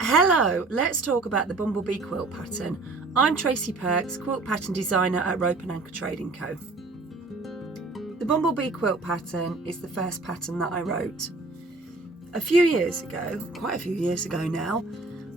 Hello, let's talk about the Bumble Bee Quilt Pattern. I'm Tracy Perks, quilt pattern designer at Rope and Anchor Trading Co. The Bumble Bee Quilt Pattern is the first pattern that I wrote. A few years ago, quite a few years ago now,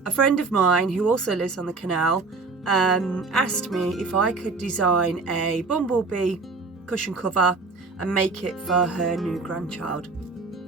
a friend of mine who also lives on the canal asked me if I could design a bumblebee cushion cover and make it for her new grandchild.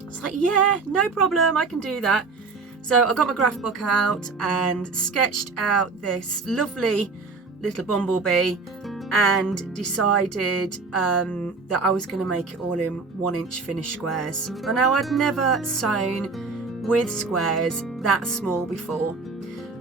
I was like, yeah, no problem, I can do that. So I got my graph book out and sketched out this lovely little bumblebee and decided that I was going to make it all in 1-inch finished squares. And now I'd never sewn with squares that small before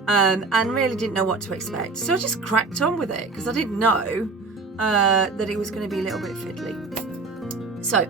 and really didn't know what to expect. So I just cracked on with it because I didn't know that it was going to be a little bit fiddly. So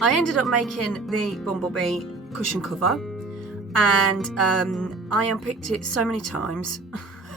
I ended up making the bumblebee cushion cover. And I unpicked it so many times,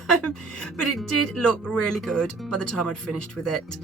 but it did look really good by the time I'd finished with it.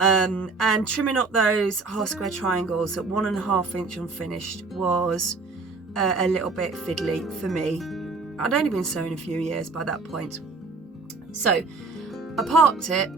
And trimming up those half square triangles at 1.5 inch unfinished was a little bit fiddly for me. I'd only been sewing a few years by that point. So I parked it,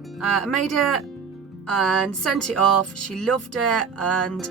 made it and sent it off. She loved it, and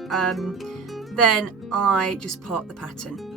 then I just parked the pattern.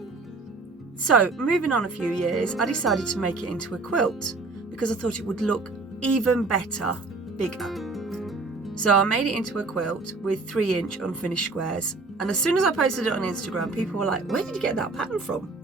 So, moving on a few years, I decided to make it into a quilt because I thought it would look even better, bigger. So I made it into a quilt with 3-inch unfinished squares. And as soon as I posted it on Instagram, people were like, where did you get that pattern from?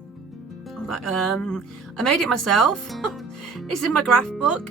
I'm like, I made it myself. It's in my graph book.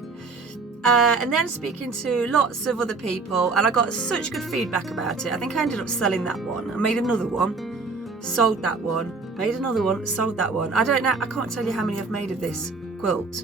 And then speaking to lots of other people, and I got such good feedback about it. I think I ended up selling that one. I made another one, sold that one. Made another one, sold that one. I don't know, I can't tell you how many I've made of this quilt.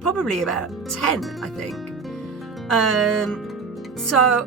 Probably about 10, I think. So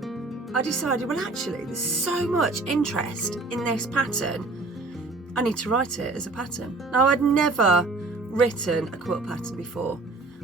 I decided, well, actually, there's so much interest in this pattern, I need to write it as a pattern. Now, I'd never written a quilt pattern before.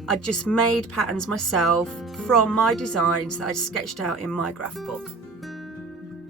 I'd just made patterns myself from my designs that I'd sketched out in my graph book.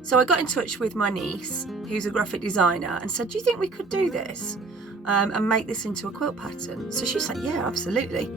So I got in touch with my niece, who's a graphic designer, and said, do you think we could do this and make this into a quilt pattern? So she said, yeah, absolutely.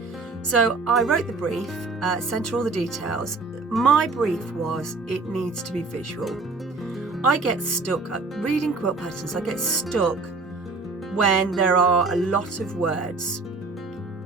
So I wrote the brief, sent her all the details. My brief was, it needs to be visual. I get stuck at reading quilt patterns. I get stuck when there are a lot of words.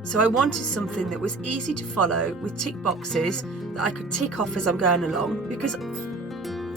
So I wanted something that was easy to follow with tick boxes that I could tick off as I'm going along, because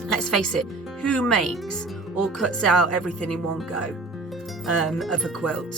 let's face it, who makes or cuts out everything in one go of a quilt?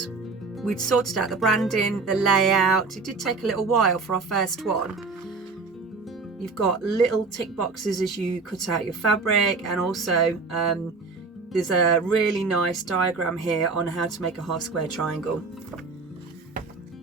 We'd sorted out the branding, the layout. It did take a little while for our first one. You've got little tick boxes as you cut out your fabric, and also there's a really nice diagram here on how to make a half square triangle.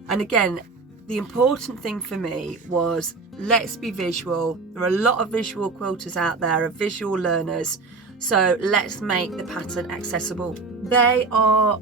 And again, the important thing for me was, let's be visual. There are a lot of visual quilters out there, of visual learners. So let's make the pattern accessible. They are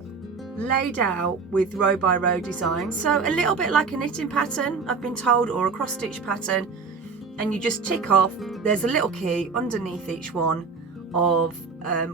laid out with row by row design. So a little bit like a knitting pattern, I've been told, or a cross stitch pattern. And you just tick off, there's a little key underneath each one of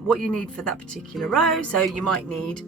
what you need for that particular row. So you might need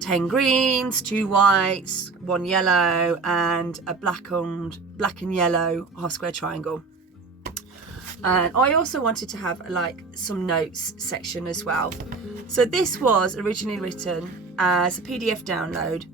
10 greens, 2 whites, 1 yellow, and a black and yellow half square triangle. And I also wanted to have like some notes section as well. So this was originally written as a PDF download,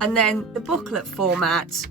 and then the booklet format,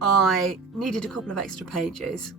I needed a couple of extra pages.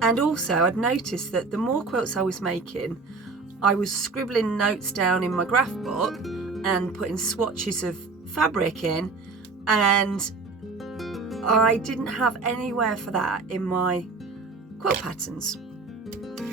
And also I'd noticed that the more quilts I was making, I was scribbling notes down in my graph book and putting swatches of fabric in, and I didn't have anywhere for that in my quilt patterns.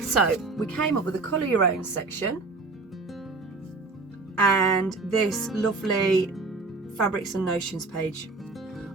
So we came up with a colour your own section and this lovely fabrics and notions page.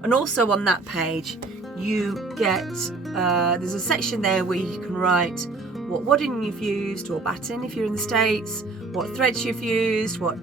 And also on that page you get there's a section there where you can write what wadding you've used, or batting if you're in the States, what threads you've used, what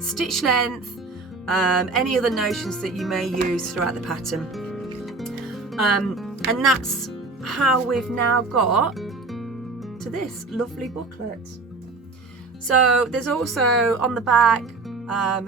stitch length, any other notions that you may use throughout the pattern. And that's how we've now got to this lovely booklet. So there's also on the back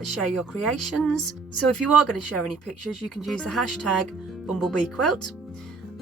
share your creations. So if you are going to share any pictures, you can use the hashtag Bumble Bee Quilt,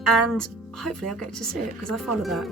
and hopefully I'll get to see it because I follow that.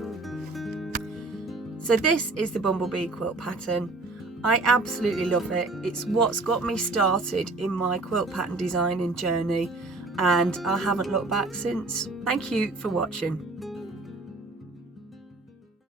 So this is the Bumble Bee Quilt Pattern. I absolutely love it. It's what's got me started in my quilt pattern designing journey, and I haven't looked back since. Thank you for watching.